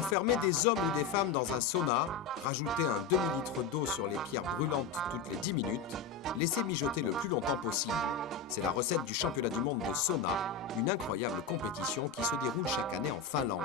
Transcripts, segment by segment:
Enfermer des hommes ou des femmes dans un sauna, rajouter un demi-litre d'eau sur les pierres brûlantes toutes les 10 minutes, laisser mijoter le plus longtemps possible. C'est la recette du championnat du monde de sauna, une incroyable compétition qui se déroule chaque année en Finlande.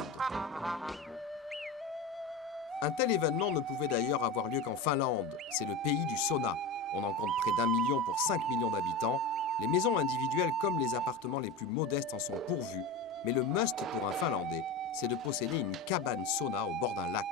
Un tel événement ne pouvait d'ailleurs avoir lieu qu'en Finlande, c'est le pays du sauna. On en compte près d'1 million pour 5 millions d'habitants. Les maisons individuelles comme les appartements les plus modestes en sont pourvus, mais le must pour un Finlandais, c'est de posséder une cabane sauna au bord d'un lac.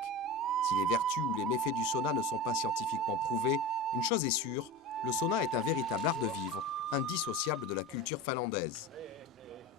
Si les vertus ou les méfaits du sauna ne sont pas scientifiquement prouvés, une chose est sûre, le sauna est un véritable art de vivre, indissociable de la culture finlandaise.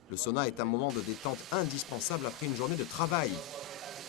Le sauna est un moment de détente indispensable après une journée de travail.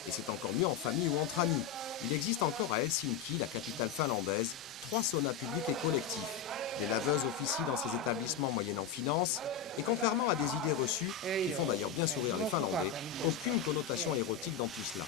Et c'est encore mieux en famille ou entre amis. Il existe encore à Helsinki, la capitale finlandaise, 3 saunas publics et collectifs. Les laveuses officient dans ces établissements moyennant finance, et contrairement à des idées reçues, qui font d'ailleurs bien sourire les Finlandais, aucune connotation érotique dans tout cela.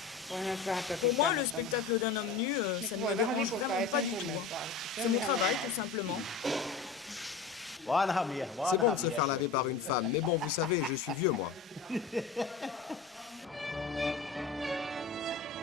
Pour moi, le spectacle d'un homme nu, ça ne me dérange vraiment pas du tout. C'est mon travail, tout simplement. C'est bon de se faire laver par une femme, mais bon, vous savez, je suis vieux, moi.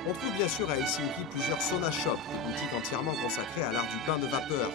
On trouve bien sûr à Helsinki plusieurs sauna shops, des boutiques entièrement consacrées à l'art du bain de vapeur.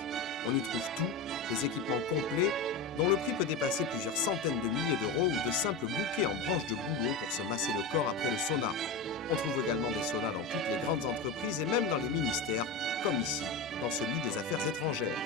On y trouve tout, des équipements complets, dont le prix peut dépasser plusieurs centaines de milliers d'euros ou de simples bouquets en branches de bouleau pour se masser le corps après le sauna. On trouve également des saunas dans toutes les grandes entreprises et même dans les ministères, comme ici, dans celui des Affaires étrangères.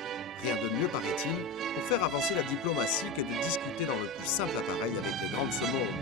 Rien de mieux, paraît-il, pour faire avancer la diplomatie que de discuter dans le plus simple appareil avec les grands de ce monde.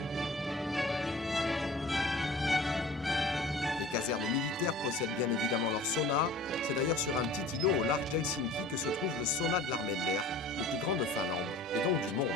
Les casernes militaires possèdent bien évidemment leur sauna. C'est d'ailleurs sur un petit îlot au large d'Helsinki que se trouve le sauna de l'armée de l'air, le plus grand de Finlande, et donc du monde.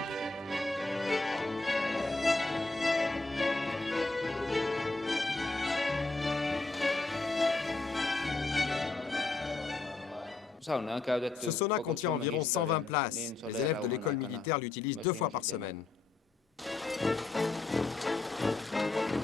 Ce sauna contient environ 120 places. Les élèves de l'école militaire l'utilisent 2 fois par semaine.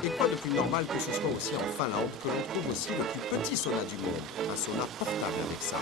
Et quoi de plus normal que ce soit aussi en Finlande que l'on trouve aussi le plus petit sauna du monde, un sauna portable avec ça.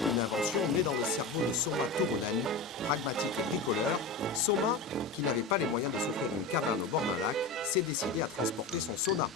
Une invention née dans le cerveau de Soma Turunen, pragmatique et bricoleur. Soma, qui n'avait pas les moyens de s'offrir une cabane au bord d'un lac, s'est décidé à transporter son sauna.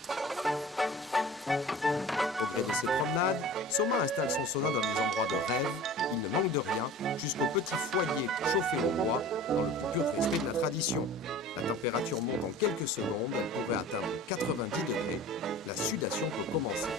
Au gré de ses promenades, Soma installe son sauna dans des endroits de rêve. Il ne manque de rien, jusqu'au petit foyer chauffé au bois, dans le plus pur respect de la tradition. La température monte en quelques secondes, elle pourrait atteindre 90 degrés. La sudation peut commencer.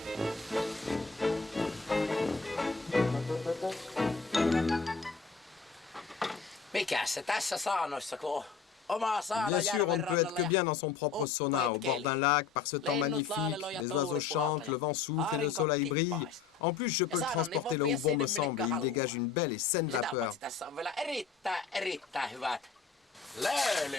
Bien sûr, on ne peut être que bien dans son propre sauna, au bord d'un lac, par ce temps magnifique. Les oiseaux chantent, le vent souffle et le soleil brille. En plus, je peux le transporter là où bon me semble et il dégage une belle et saine vapeur.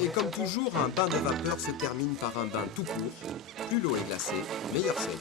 Et comme toujours, un bain de vapeur se termine par un bain tout court. Plus l'eau est glacée, meilleur c'est.